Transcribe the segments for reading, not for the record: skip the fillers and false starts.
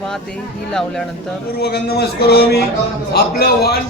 वाते ही लावल्यानंतर पूर्वगंध नमस्कारामी आपलं वाण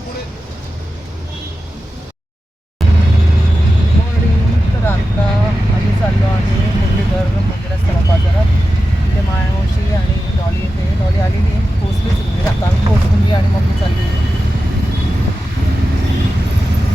तर आता आम्ही चाललो आहे मुरलीधर मंदिरात बाजारात. इथे मायामावशी आणि डॉली येते. डॉली आलेली पोचलीच म्हणजे आता आम्ही पोचली आणि मग मी चालली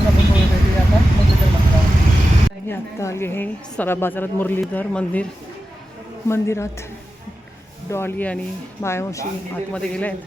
आपण भेटूया आता मुरलीधर मंदिरात. आणि आत्ता आली आहे सरा बाजारात मुरलीधर मंदिरात. डॉली आणि मायामावशी आतमध्ये गेले आहेत.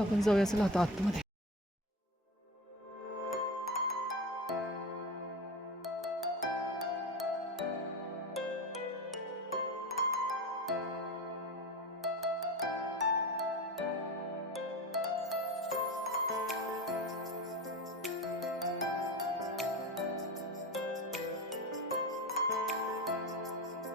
आपण जाऊया चला आता आतमध्ये.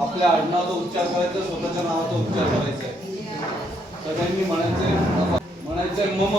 आपल्या आडनावाचा उच्चार करायचा, स्वतःच्या नावाचा उच्चार करायचा आहे. सगळ्यांनी म्हणायचंय मम,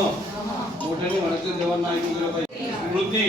मोठ्यांनी म्हणायचं देवांना ऐकू गेलं पाहिजे. स्मृती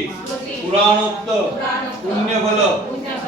पुराणोक्त पुण्यफल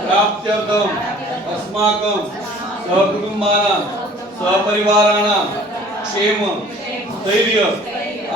प्राप्त्यर्थम अस्माकं सहकुटुंबानां सहपरिवाराणां क्षेम धैर्य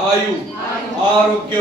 आयु आरोग्य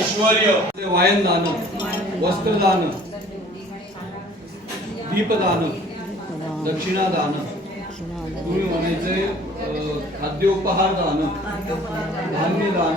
ऐश्वर्य वायनदान वस्त्रदान दीपदान दक्षिणादान तुम्ही म्हणायचे खाद्योपहार दान धान्य दान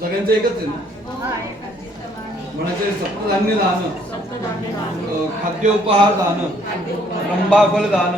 सगळ्यांचं एकच आहे ना. म्हणायचे सप्तधान्य दान खाद्योपहार दान रंभाफल दान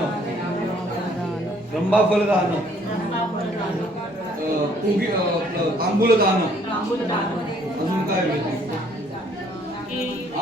तांबूल दान अजून काय मिळते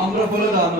आम्रफल दान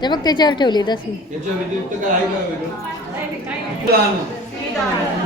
ते बघ त्याच्यावर ठेवली दसवी. याच्या व्यतिरिक्त काय आहे का वेगळं दान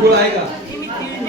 गुळ आहे का?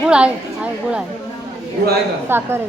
गुळ आहे गुळ आहे का? साखर आहे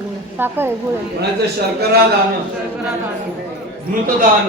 गुळ आहे. म्हणायचं शर्करा दान घृतदान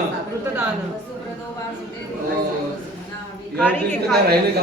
काय राहिले का?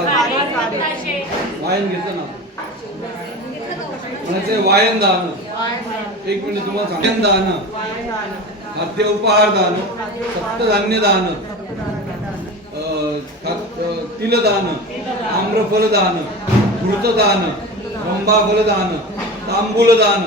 वायन घेतलं ना. म्हणायचं वायन दान. एक मिनिट तुम्हाला वायन दान खाद्य उपहार दान सप्तधान्य दान तिलदान आम्रफल दान घृतदान रंभाफल दान तांबूल दान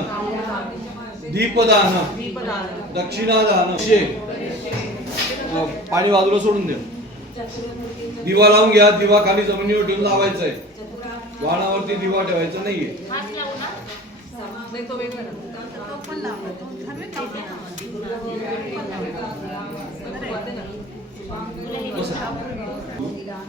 दीपदान दक्षिणादान. पाणी बाजूला सोडून द्या. दिवा लावून घ्या. दिवा खाली जमिनीवर ठेवून लावायचा आहे. वाणावरती दिवा ठेवायचा नाहीये.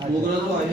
मोगरा जो आहे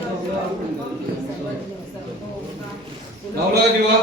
लावला दिवा.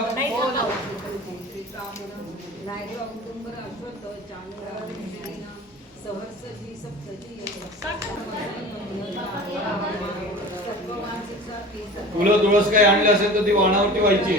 फुलं तुळस काही आणले असेल तर ती वाणावरती व्हायची.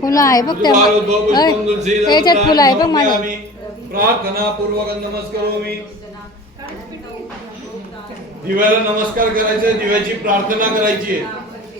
फुलं आहे बघ त्याच्यात फुलं आहे बघ माझ्या. प्रार्थना पूर्वक नमस्कारोमी. दिव्याला नमस्कार करायचा. दिव्याची प्रार्थना करायची आहे.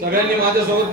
सगळ्यांनी माझ्यासोबत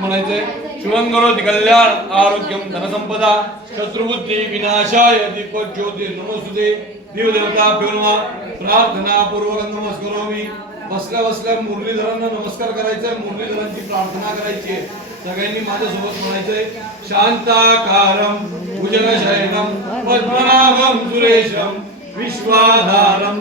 म्हणायचंय शुभं करोति कल्याण आरोग्यम धनसंपदा शत्रुबुद्धी विनाशाय दीपक ज्योती नमोस्तुते. देवदेवताभ्यो नमः. प्रार्थना पूर्वक नमस्कारोमी. बसल्या मुरलीधरांना नमस्कार करायचा आहे. मुरलीधरांची प्रार्थना करायची आहे. सगळ्यांनी माझ्यासोबत म्हणायचंय शांताकारं भुजगशयनं पद्मनाभं सुरेशं विश्वाधारं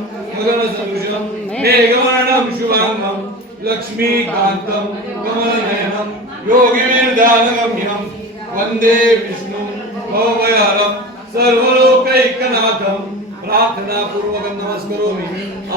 गगनसदृशं मेघवर्णं शुभांगं लक्ष्मीकान्तं कमलनयनं योगिविरदानगम्यं वंदे विष्णुं भवभयहरं सर्वलोकैकनाथं. प्रार्थना पूर्वक नमस्कारोमी.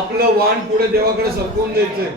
आपलं वाण पुढे देवाकडे सरकवून द्यायचंय.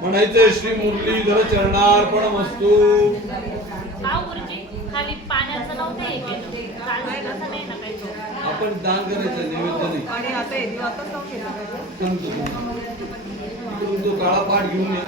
म्हणायचंय श्री मुरलीधर चरणार्पणमस्तु. आपण दान करायचं नैवेद्य नाही. तो काळा पाठ घेऊन या.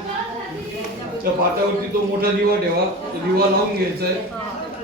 त्या पाटावरती तो मोठा दिवा ठेवा. तो दिवा लावून घ्यायचा आहे.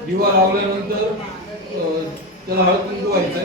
दिवा लावल्यानंतर त्याला हळद कुंकू व्हायचं.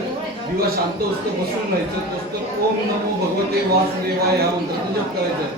दिवा शांत असतो बसून राहायचं. तोच ओम नमो भगवते वासुदेवाय हा मंत्र जप करायचा आहे.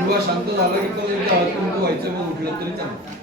दिवा शांत झाला की तो एकदा हळद कुंकू व्हायचं, मग उठलं तरी चांगलं.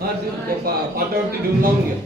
हा ते पाटावरती घेऊन लावून घ्या.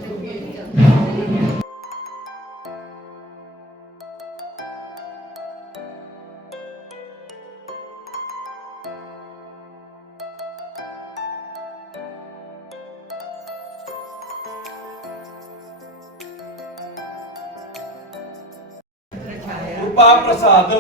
कृपा प्रसाद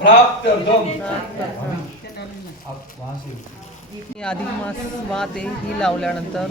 प्राप्त्यर्थम. ही अधिक मास वात आहे, ही लावल्यानंतर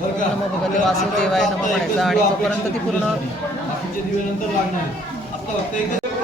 नमो भगवते वासुदेवाय नमः म्हणायचं आणि तोपर्यंत ती पूर्ण बाकीच्या दिव्यानंतर लागणार. आता फक्त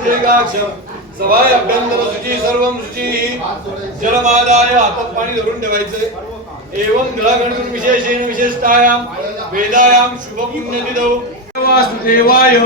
एकच सवाय अभ्यंतर शुची सर्वं शुची. जलमादाय हातात पाणी धरून ठेवायचंय. एवं ग्रहगणन विशेषेण विशेषतायां वेदायां शुभ पुण्यतिथौ वासुदेवाय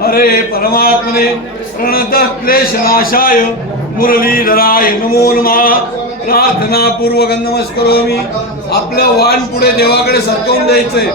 हरे परमात्मने प्रणतः क्लेशनाशाय मुरलीधराय नमो नमः. प्रार्थना पूर्वक नमस्कारोमी. आपलं वाण पुढे देवाकडे सरकवून द्यायचंय.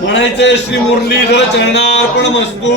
म्हणायचंय श्री मुरलीधर चरणार्पणमस्तु.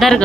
दर्ग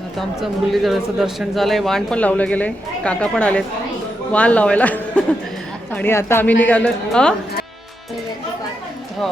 आता आमचं मुरलीधराचं दर्शन झालंय. वाण पण लावलं गेलंय. काका पण आलेत वाण लावायला. आणि आता आम्ही निघालो. हो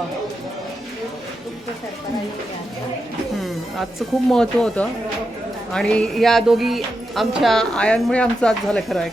आजचं खूप महत्त्व होतं आणि या दोघी आमच्या आयांमुळे आमचं आज झालं खरं आहे.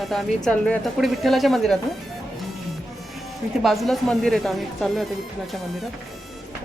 आता आम्ही चाललोय आता कुठे विठ्ठलाच्या मंदिरात ना, इथे बाजूलाच मंदिर आहे. आम्ही चाललोय आता विठ्ठलाच्या मंदिरात.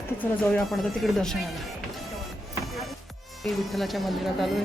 तर चला जाऊया आपण आता तिकडे दर्शनाला. विठ्ठलाच्या मंदिरात आलोय.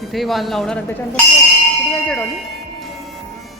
तिथेही वाण लावणार आणि त्याच्यानंतर कुठे जायचं डॉली.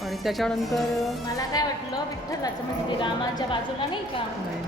आणि त्याच्यानंतर मला काय वाटलं विठ्ठलाचं मंदिर रामाच्या बाजूला नाही का. नाही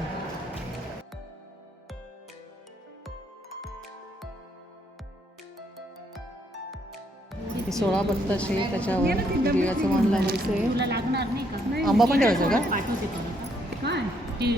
16 बत्ताशे त्याच्यावर दिव्याचं वाण लावायचं आहे. तुला लागणार नाही का. आंबा पण ठेवायचा का. पाठवते तुला. हां ती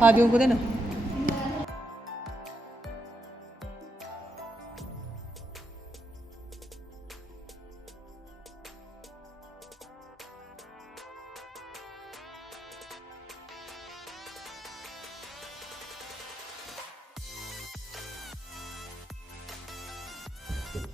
हा देऊ दे ना.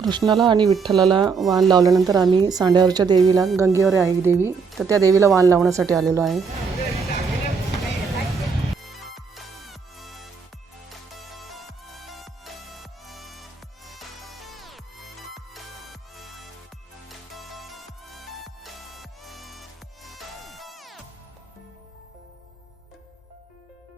कृष्णाला आणि विठ्ठलाला वाण लावल्यानंतर आम्ही सांड्यावरच्या देवीला, गंगेवर आहे देवी, तर त्या देवीला वाण लावण्यासाठी आलेलो आहे.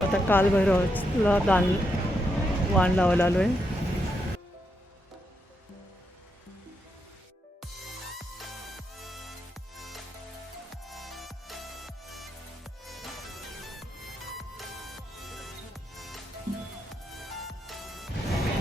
आता कालभैरवला वाण लावायला आलो आहे.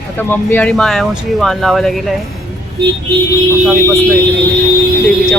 आता मम्मी आणि मायावशी वाण लावायला गेलं आहे. आता आम्ही बसलो इकडे देवीच्या